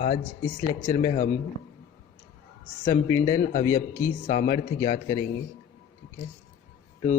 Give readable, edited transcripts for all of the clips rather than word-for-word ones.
आज इस लेक्चर में हम संपीड़न अवयव की सामर्थ्य ज्ञात करेंगे। ठीक है, to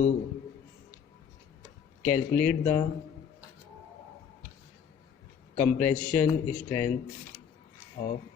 calculate the compression strength of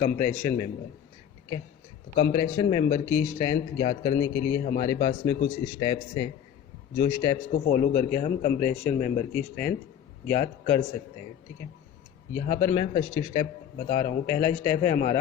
compression member. ठीक है, तो कंप्रेशन मेंबर की स्ट्रेंथ ज्ञात करने के लिए हमारे पास में कुछ स्टेप्स हैं, जो स्टेप्स को फॉलो करके हम कंप्रेशन मेंबर की स्ट्रेंथ ज्ञात कर सकते हैं। ठीक है, यहाँ पर मैं फर्स्ट स्टेप बता रहा हूँ। पहला स्टेप है हमारा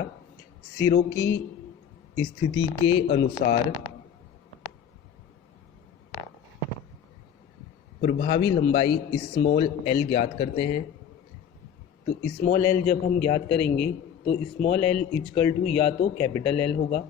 सिरों की स्थिति के अनुसार प्रभावी लंबाई स्मॉल एल ज्ञात करते हैं। तो स्मॉल एल जब हम ज्ञात करेंगे तो स्मॉल एल इजकल टू या तो कैपिटल एल होगा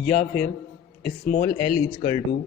या फिर small L equal to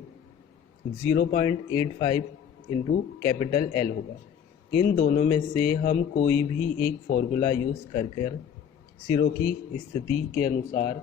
0.85 into capital L होगा। इन दोनों में से हम कोई भी एक फॉर्मूला यूज़ कर कर सिरों की स्थिति के अनुसार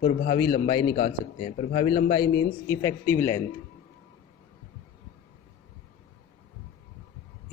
प्रभावी लंबाई निकाल सकते हैं। प्रभावी लंबाई means effective length,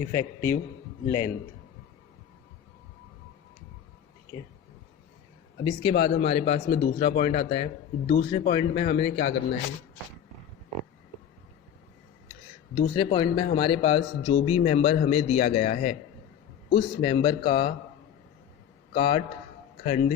effective length. ठीक है, अब इसके बाद हमारे पास में दूसरा पॉइंट आता है। दूसरे पॉइंट में हमें क्या करना है, दूसरे पॉइंट में हमारे पास जो भी मेंबर हमें दिया गया है उस मेंबर का काट खंड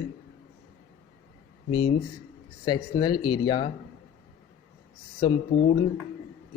मीन्स सेक्शनल एरिया, संपूर्ण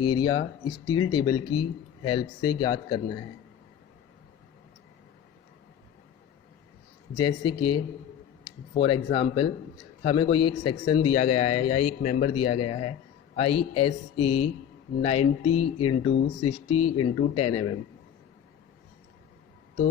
एरिया स्टील टेबल की हेल्प से ज्ञात करना है। जैसे कि फॉर एग्ज़ाम्पल हमें कोई एक सेक्शन दिया गया है या एक मेंबर दिया गया है ISA 90 इंटू 60 इंटू 10 mm। तो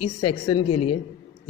इस सेक्शन के लिए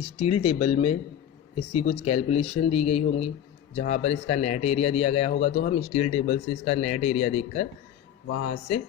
स्टील टेबल में इसकी कुछ कैलकुलेशन दी गई होंगी, जहाँ पर इसका नेट एरिया दिया गया होगा। तो हम स्टील टेबल से इसका नेट एरिया देखकर वहाँ से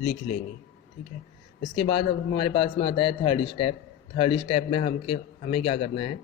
लिख लेंगे। ठीक है, इसके बाद अब हमारे पास में आता है थर्ड स्टेप। थर्ड स्टेप में हमें क्या करना है,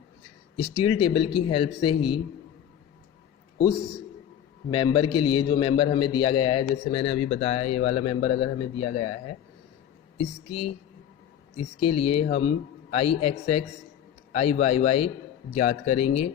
स्टील टेबल की हेल्प से ही उस मेंबर के लिए जो मेंबर हमें दिया गया है, जैसे मैंने अभी बताया ये वाला मेंबर अगर हमें दिया गया है इसके लिए हम IXX IYY ज्ञात करेंगे।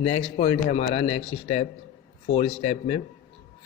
नेक्स्ट पॉइंट है हमारा नेक्स्ट स्टेप, फोर्थ स्टेप में।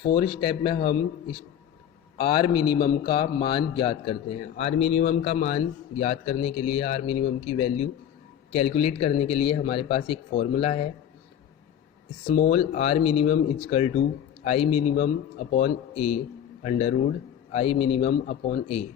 फोर्थ स्टेप में हम आर मिनिमम का मान ज्ञात करते हैं। आर मिनिमम का मान ज्ञात करने के लिए, आर मिनिमम की वैल्यू कैलकुलेट करने के लिए हमारे पास एक फॉर्मूला है, small r minimum is equal to I minimum upon A under root I minimum upon A.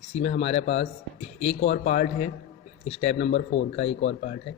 इसी में हमारे पास एक और पार्ट है, स्टेप नंबर 4 का एक और पार्ट है।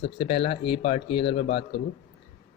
सबसे पहला ए पार्ट की अगर मैं बात करूं,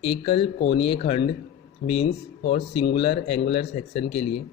एकल कोणीय खंड means for singular angular section के लिए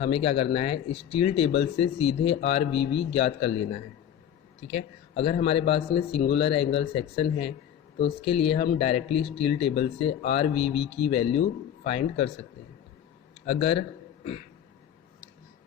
हमें क्या करना है, स्टील टेबल से सीधे RVV ज्ञात कर लेना है। ठीक है, अगर हमारे पास में सिंगुलर एंगल सेक्शन है तो उसके लिए हम डायरेक्टली स्टील टेबल से RVV की वैल्यू फाइंड कर सकते हैं। अगर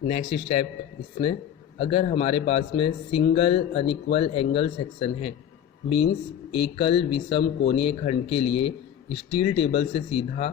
नेक्स्ट स्टेप इसमें, अगर हमारे पास में सिंगल अनइक्वल एंगल सेक्शन है मीन्स एकल विषम कोणीय खंड के लिए स्टील टेबल से सीधा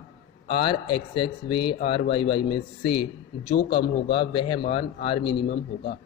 RXX व RYY में से जो कम होगा वह मान R मिनिमम होगा।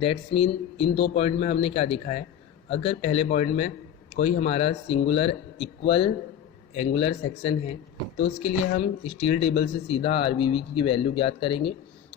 दैट्स मीन इन दो पॉइंट में हमने क्या देखा है, अगर पहले पॉइंट में कोई हमारा सिंगुलर इक्वल एंगुलर सेक्शन है तो उसके लिए हम स्टील टेबल से सीधा RVV की वैल्यू ज्ञात करेंगे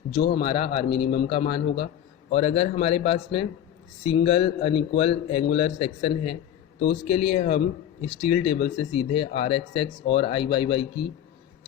जो हमारा आर मिनिमम का मान होगा। और अगर हमारे पास में सिंगल अनइक्वल एंगुलर सेक्शन है तो उसके लिए हम स्टील टेबल से सीधे RXX और IYY की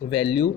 वैल्यू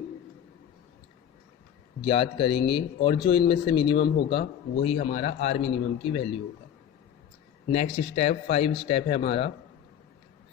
ज्ञात करेंगे और जो इनमें से मिनिमम होगा वही हमारा आर मिनिमम की वैल्यू होगा। नेक्स्ट स्टेप 5 स्टेप है हमारा।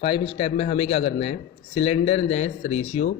5 स्टेप में हमें क्या करना है, सिलेंडरनेस रेशियो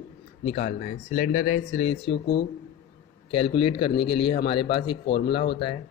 निकालना है। सिलेंडरनेस रेशियो को कैलकुलेट करने के लिए हमारे पास एक फॉर्मूला होता है,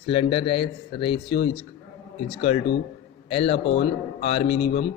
slenderness ratio equal to L upon R minimum.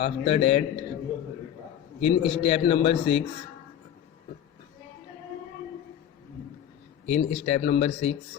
After that in step number 6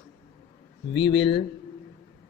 we will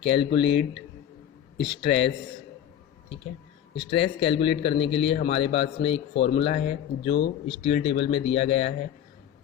calculate the stress. ठीक है, स्ट्रेस कैलकुलेट करने के लिए हमारे पास में एक फॉर्मूला है जो स्टील टेबल में दिया गया है,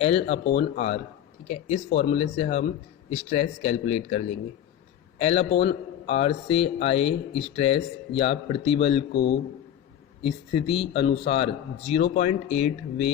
L/R। ठीक है, इस फॉर्मूले से हम स्ट्रेस कैलकुलेट कर लेंगे। L/R से आए स्ट्रेस या प्रतिबल को स्थिति अनुसार 0.8 वे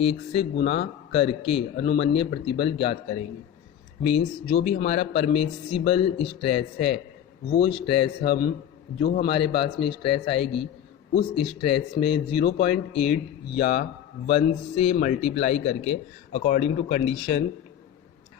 1 से गुना करके अनुमन्य प्रतिबल ज्ञात करेंगे। मीन्स जो भी हमारा परमिसिबल स्ट्रेस है वो स्ट्रेस हम जो हमारे पास में स्ट्रेस आएगी उस स्ट्रेस में 0.8 या 1 से मल्टीप्लाई करके अकॉर्डिंग टू कंडीशन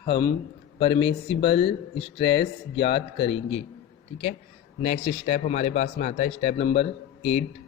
हम परमिसिबल स्ट्रेस ज्ञात करेंगे। ठीक है, नेक्स्ट स्टेप हमारे पास में आता है स्टेप नंबर 8।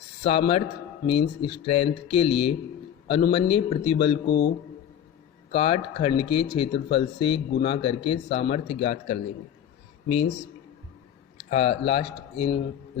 सामर्थ्य मीन्स स्ट्रेंथ के लिए अनुमन्य प्रतिबल को काट खंड के क्षेत्रफल से गुना करके सामर्थ्य ज्ञात कर लेंगे। Means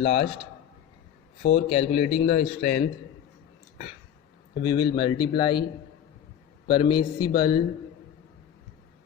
last for calculating the strength we will multiply permissible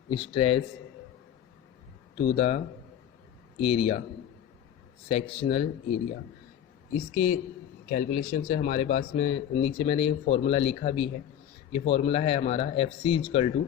stress to the area, sectional area. इसके कैलकुलेशन से हमारे पास में नीचे मैंने ये फॉर्मूला लिखा भी है। ये फॉर्मूला है हमारा FC =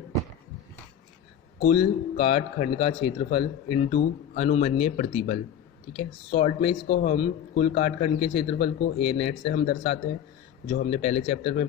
कुल काट खंड का क्षेत्रफल इनटू अनुमन्य प्रतिबल। ठीक है, शॉर्ट में इसको हम कुल काट खंड के क्षेत्रफल को A नेट से हम दर्शाते हैं, जो हमने पहले चैप्टर में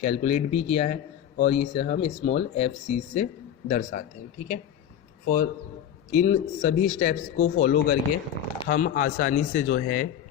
कैलकुलेट भी किया है, और इसे हम स्मॉल FC से दर्शाते हैं। ठीक है, फॉर इन सभी स्टेप्स को फॉलो करके हम आसानी से जो है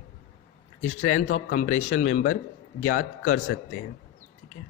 स्ट्रेंथ ऑफ कंप्रेशन मेंबर ज्ञात कर सकते हैं। ठीक है,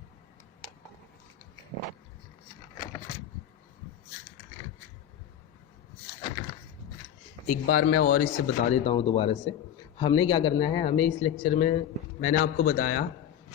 एक बार मैं और इससे बता देता हूँ दोबारा से। हमने क्या करना है, हमें इस लेक्चर में मैंने आपको बताया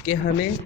कि हमें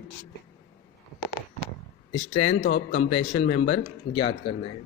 स्ट्रेंथ ऑफ कंप्रेशन मेंबर ज्ञात करना है।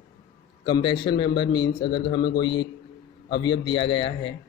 कंप्रेशन मेंबर मीन्स अगर हमें कोई एक अवयव दिया गया है,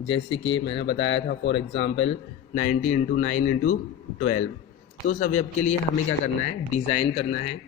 जैसे कि मैंने बताया था फॉर एग्जांपल 90 × 9 × 12, तो उस अवयव के लिए हमें क्या करना है, डिज़ाइन करना है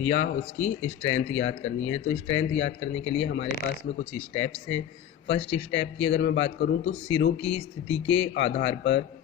या उसकी स्ट्रेंथ याद करनी है। तो स्ट्रेंथ याद करने के लिए हमारे पास में कुछ स्टेप्स हैं। फर्स्ट स्टेप की अगर मैं बात करूं तो सिरों की स्थिति के आधार पर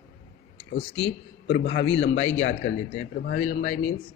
उसकी प्रभावी लंबाई ज्ञात कर लेते हैं। प्रभावी लंबाई मीन्स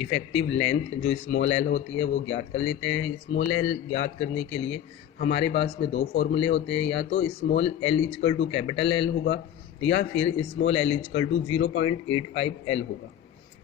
इफ़ेक्टिव लेंथ जो स्मॉल एल होती है वो ज्ञात कर लेते हैं। स्मॉल एल ज्ञात करने के लिए हमारे पास में दो फॉर्मूले होते हैं, या तो स्मॉल एल = कैपिटल एल होगा या फिर स्मॉल एल = 0.85 एल होगा।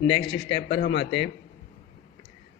नेक्स्ट स्टेप पर हम आते हैं।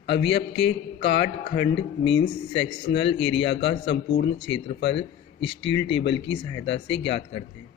अवयव के काट खंड मीन्स सेक्शनल एरिया का संपूर्ण क्षेत्रफल स्टील टेबल की सहायता से ज्ञात करते हैं।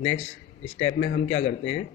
नेक्स्ट स्टेप में हम क्या करते हैं,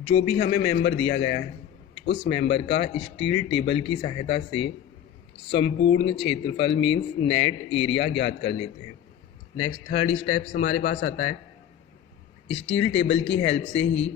जो भी हमें मेंबर दिया गया है उस मेंबर का स्टील टेबल की सहायता से संपूर्ण क्षेत्रफल मीन्स नेट एरिया ज्ञात कर लेते हैं। नेक्स्ट थर्ड स्टेप्स हमारे पास आता है, स्टील टेबल की हेल्प से ही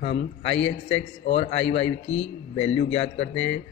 हम IXX और IY की वैल्यू ज्ञात करते हैं।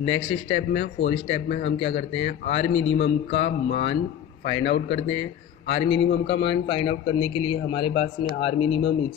नेक्स्ट स्टेप में फोर्थ स्टेप में हम क्या करते हैं, R मिनिमम का मान फाइंड आउट करते हैं। R मिनिमम का मान फाइंड आउट करने के लिए हमारे पास में R मिनिमम =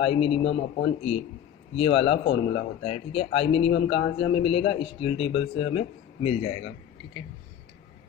I minimum/A ये वाला फॉर्मूला होता है। ठीक है, I मिनिमम कहाँ से हमें मिलेगा, स्टील टेबल से हमें मिल जाएगा। ठीक है,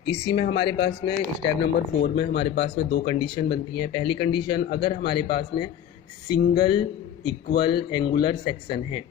इसी में हमारे पास में स्टेप नंबर 4 में हमारे पास में दो कंडीशन बनती हैं। पहली कंडीशन, अगर हमारे पास में सिंगल इक्वल एंगुलर सेक्शन है,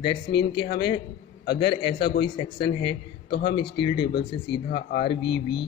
दैट्स मीन कि हमें अगर ऐसा कोई सेक्शन है तो हम स्टील टेबल से सीधा RVV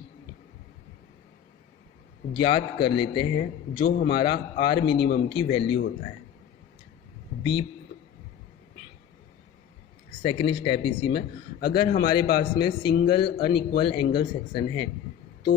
ज्ञात कर लेते हैं, जो हमारा R मिनिमम की वैल्यू होता है। बी सेकेंड स्टेप इसी में, अगर हमारे पास में सिंगल अनइक्वल एंगल सेक्शन है तो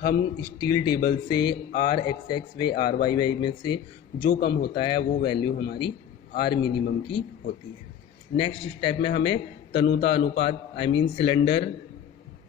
हम स्टील टेबल से RXX व RYY में से जो कम होता है वो वैल्यू हमारी R मिनिमम की होती है। नेक्स्ट स्टेप में हमें तनुता अनुपात सिलेंडर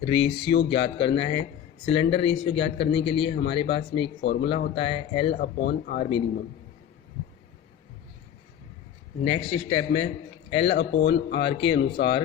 रेशियो ज्ञात करना है। सिलेंडर रेशियो ज्ञात करने के लिए हमारे पास में एक फॉर्मूला होता है L/R मिनिमम। नेक्स्ट स्टेप में L/R के अनुसार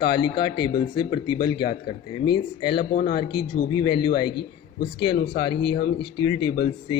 तालिका टेबल से प्रतिबल ज्ञात करते हैं। मीन्स L/R की जो भी वैल्यू आएगी उसके अनुसार ही हम स्टील टेबल से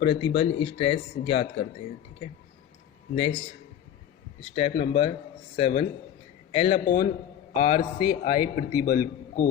प्रतिबल स्ट्रेस ज्ञात करते हैं। ठीक है, नेक्स्ट स्टेप नंबर 7, L/R से आए प्रतिबल को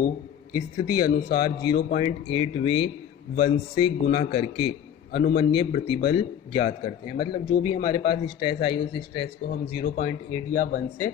स्थिति अनुसार 0.8 से गुना करके अनुमन्य प्रतिबल ज्ञात करते हैं। मतलब जो भी हमारे पास स्ट्रेस आई उस स्ट्रेस को हम 0.8 या 1 से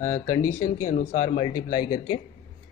कंडीशन के अनुसार मल्टीप्लाई करके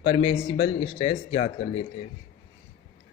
परमिसिबल स्ट्रेस ज्ञात कर लेते हैं।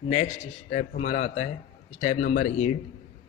नेक्स्ट स्टेप हमारा आता है स्टेप नंबर 8,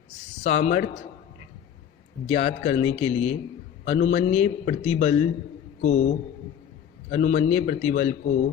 सामर्थ्य ज्ञात करने के लिए अनुमन्य प्रतिबल को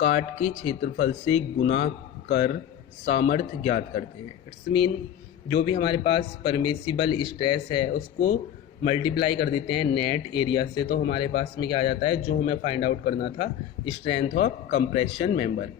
काट के क्षेत्रफल से गुना कर सामर्थ्य ज्ञात करते हैं। इट्स मीन जो भी हमारे पास परमिसिबल स्ट्रेस है उसको मल्टीप्लाई कर देते हैं नेट एरिया से, तो हमारे पास में क्या आ जाता है, जो हमें फाइंड आउट करना था, स्ट्रेंथ ऑफ कंप्रेशन मेंबर।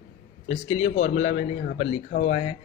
इसके लिए फॉर्मूला मैंने यहाँ पर लिखा हुआ है,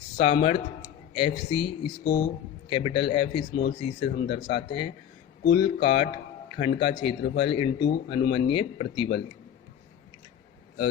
सामर्थ्य एफ सी, इसको कैपिटल एफ स्मॉल सी से हम दर्शाते हैं, कुल काट खंड का क्षेत्रफल इंटू अनुमन्य प्रतिबल।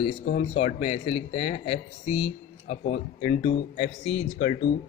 इसको हम शॉर्ट में ऐसे लिखते हैं, F C upon into F C equal to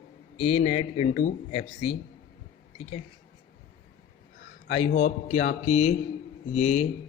A net into F C. ठीक है, आई होप कि आपके ये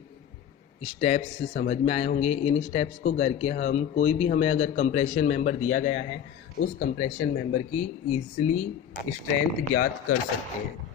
स्टेप्स समझ में आए होंगे। इन स्टेप्स को करके हम कोई भी हमें अगर कंप्रेशन मेंबर दिया गया है उस कंप्रेशन मेंबर की ईजिली स्ट्रेंथ ज्ञात कर सकते हैं।